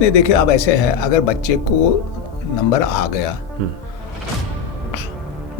नहीं देखिए, अब ऐसे है, अगर बच्चे को नंबर आ गया,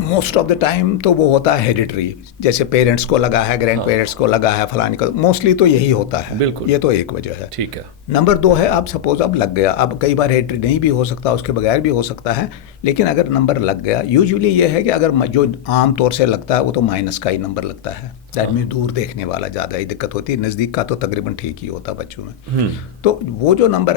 मोस्ट ऑफ द टाइम तो वो होता है हेरिडिटरी, जैसे पेरेंट्स को लगा है, ग्रैंड पेरेंट्स को लगा है, फलानी को, मोस्टली तो यही होता है। बिल्कुल, ये तो एक वजह है। ठीक है। नंबर 2 है, अब सपोज अब लग गया, अब कई बार हेरिडिटरी नहीं भी हो सकता, उसके बगैर भी हो सकता है, लेकिन अगर नंबर लग गया, यूजुअली ये है कि अगर जो आम तौर से लगता है वो तो माइनस का ही नंबर लगता है, दैट मीन दूर देखने वाला ज़्यादा ही दिक्कत होती है, नज़दीक का तो तकरीबन ठीक ही होता बच्चों में। तो वो जो नंबर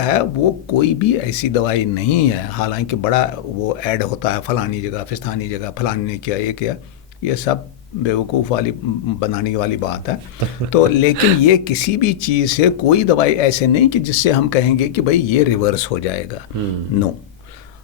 है वो कोई भी ऐसी दवाई नहीं है, हालांकि बड़ा वो ऐड होता है फलानी जगह, फिस्तानी जगह, फलानी ने किया, ये किया, ये सब बेवकूफ़ वाली बनाने वाली बात है। तो लेकिन ये किसी भी चीज़ से कोई दवाई ऐसे नहीं कि जिससे हम कहेंगे कि भाई ये रिवर्स हो जाएगा, नो।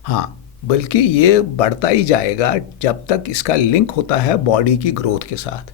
हाँ, बल्कि ये बढ़ता ही जाएगा जब तक इसका लिंक होता है बॉडी की ग्रोथ के साथ।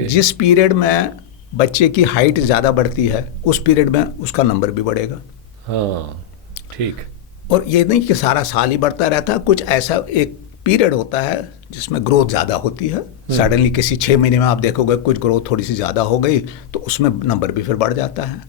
जिस पीरियड में बच्चे की हाइट ज़्यादा बढ़ती है उस पीरियड में उसका नंबर भी बढ़ेगा। हाँ, ठीक। और ये नहीं कि सारा साल ही बढ़ता रहता, कुछ ऐसा एक पीरियड होता है जिसमें ग्रोथ ज़्यादा होती है, सडनली किसी 6 महीने में आप देखोगे कुछ ग्रोथ थोड़ी सी ज़्यादा हो गई तो उसमें नंबर भी फिर बढ़ जाता है,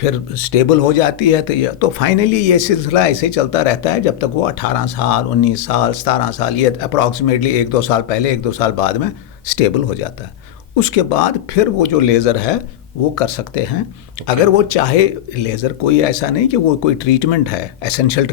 फिर स्टेबल हो जाती है। तो फाइनली ये सिलसिला ऐसे ही चलता रहता है जब तक वो 18 साल, 19 साल, 17 साल, ये अप्रॉक्सीमेटली 1-2 साल पहले 1-2 साल बाद में स्टेबल हो जाता है। उसके बाद फिर वो जो लेज़र है वो कर सकते हैं, अगर वो चाहे। लेज़र कोई ऐसा नहीं कि वो कोई ट्रीटमेंट है, एसेंशियल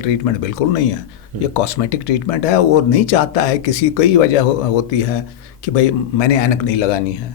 ट्रीटमेंट बिल्कुल नहीं है, ये कॉस्मेटिक ट्रीटमेंट है। वो नहीं चाहता है, किसी कई वजह होती है कि भाई मैंने ऐनक नहीं लगानी है,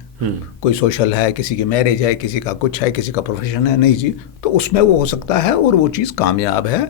कोई सोशल है, किसी की मैरिज है, किसी का कुछ है, किसी का प्रोफेशन है, नहीं जी, तो उसमें वो हो सकता है और वो चीज़ कामयाब है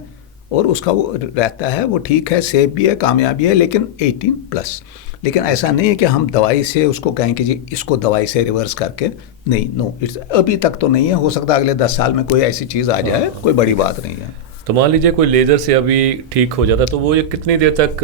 और उसका वो रहता है, वो ठीक है, सेफ भी है, कामयाब भी है, लेकिन 18+। लेकिन ऐसा नहीं है कि हम दवाई से उसको कहें कि जी इसको दवाई से रिवर्स करके, नहीं, नो, इट्स अभी तक तो नहीं है। हो सकता है अगले 10 साल में कोई ऐसी चीज़ आ जाए, कोई बड़ी बात नहीं है। तो मान लीजिए कोई लेज़र से अभी ठीक हो जाता है तो वो ये कितनी देर तक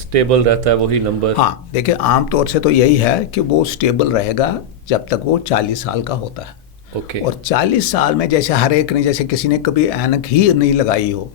स्टेबल रहता है वही नंबर? हाँ, देखिए आम तौर से तो यही है कि वो स्टेबल रहेगा जब तक वो 40 साल का होता है। और 40 साल में जैसे हर एक ने, जैसे किसी ने कभी ऐनक ही नहीं लगाई हो,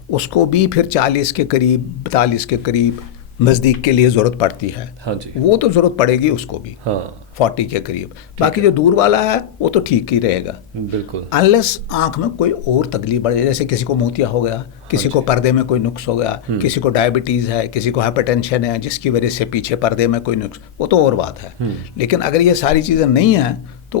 उसको भी फिर 40 के करीब, 42 के करीब नज़दीक के लिए ज़रूरत पड़ती है। हाँ जी, वो तो ज़रूरत पड़ेगी उसको भी। हाँ, 40 के करीब। बाकी जो दूर वाला है वो तो ठीक ही रहेगा, बिल्कुल, अनलेस आँख में कोई और तकलीफ बढ़ जाए, जैसे किसी को मोतिया हो गया, किसी को पर्दे में कोई नुक्स हो गया, किसी को डायबिटीज़ है, किसी को हाइपरटेंशन है, जिसकी वजह से पीछे पर्दे में कोई नुक्स, वो तो और बात है। लेकिन अगर ये सारी चीज़ें नहीं हैं तो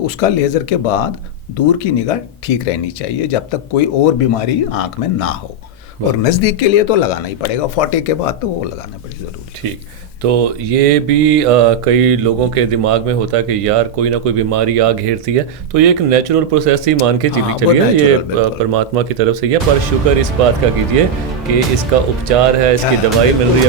उसका लेज़र के बाद दूर की निगाह ठीक रहनी चाहिए जब तक कोई और बीमारी आँख में ना हो। और नज़दीक के लिए तो लगाना ही पड़ेगा, 40 के बाद तो वो लगाना बड़ी ज़रूरी। ठीक। तो ये भी कई लोगों के दिमाग में होता है कि यार कोई ना कोई बीमारी आ घेरती है, तो ये एक नेचुरल प्रोसेस ही मान के चलिए, ये परमात्मा की तरफ से ही है। पर शुक्र इस बात का कीजिए कि इसका उपचार है, इसकी दवाई मिल रही है,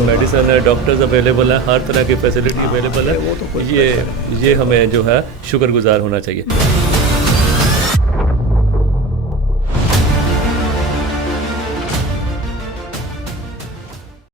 मेडिसिन है, डॉक्टर्स अवेलेबल हैं, हर तरह की फैसिलिटी अवेलेबल है। ये हमें जो है शुक्रगुजार होना चाहिए।